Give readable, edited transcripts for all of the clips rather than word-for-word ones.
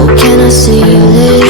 Oh, can I seal it?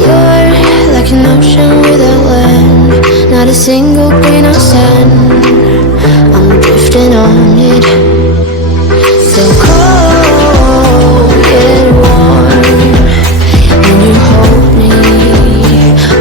You're like an ocean without land, not a single grain of sand. I'm drifting on it. So cold, yet warm. When you hold me,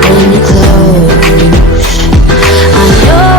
when you close, I know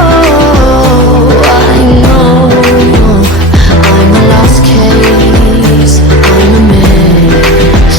I'm a lost case, I'm a mess.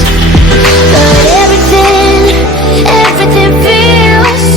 But everything feels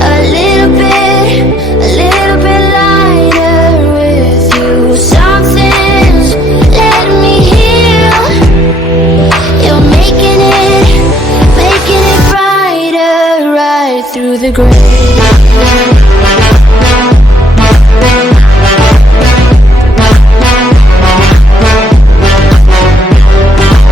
a little bit lighter with you. Something's letting me heal. You're making it brighter right through the gray.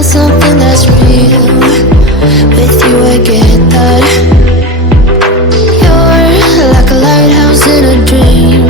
Something that's real. With you I get that. You're like a lighthouse in a dream,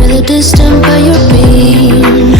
really distant but your beam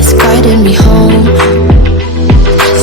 is guiding me home.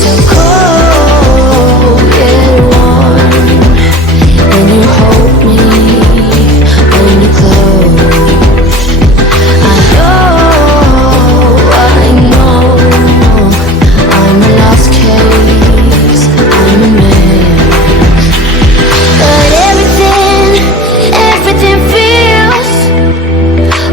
So cold, yet warm. When you hold me, when you close, I know I'm a lost case, I'm a mess. But everything feels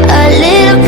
a little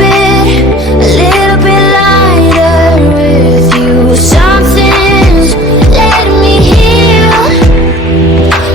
bit lighter with you. Something's letting me heal.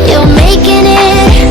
You're making it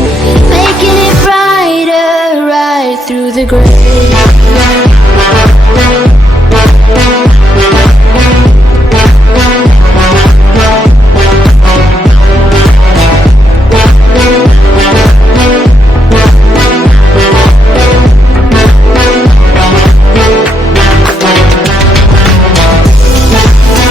brighter right through the gray.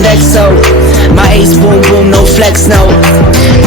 XO, my ace boom boom, no flex, no.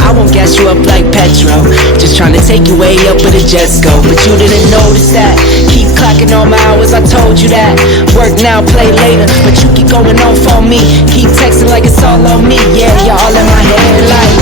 I won't gas you up like petrol, just trying to take you way up where the jets go. But you didn't notice that. Keep clocking all my hours, I told you that. Work now, play later, but you keep going on for me. Keep texting like it's all on me. Yeah, you're all in my head like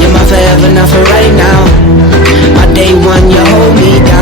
you're my forever, not for right now. My day one, you hold me down.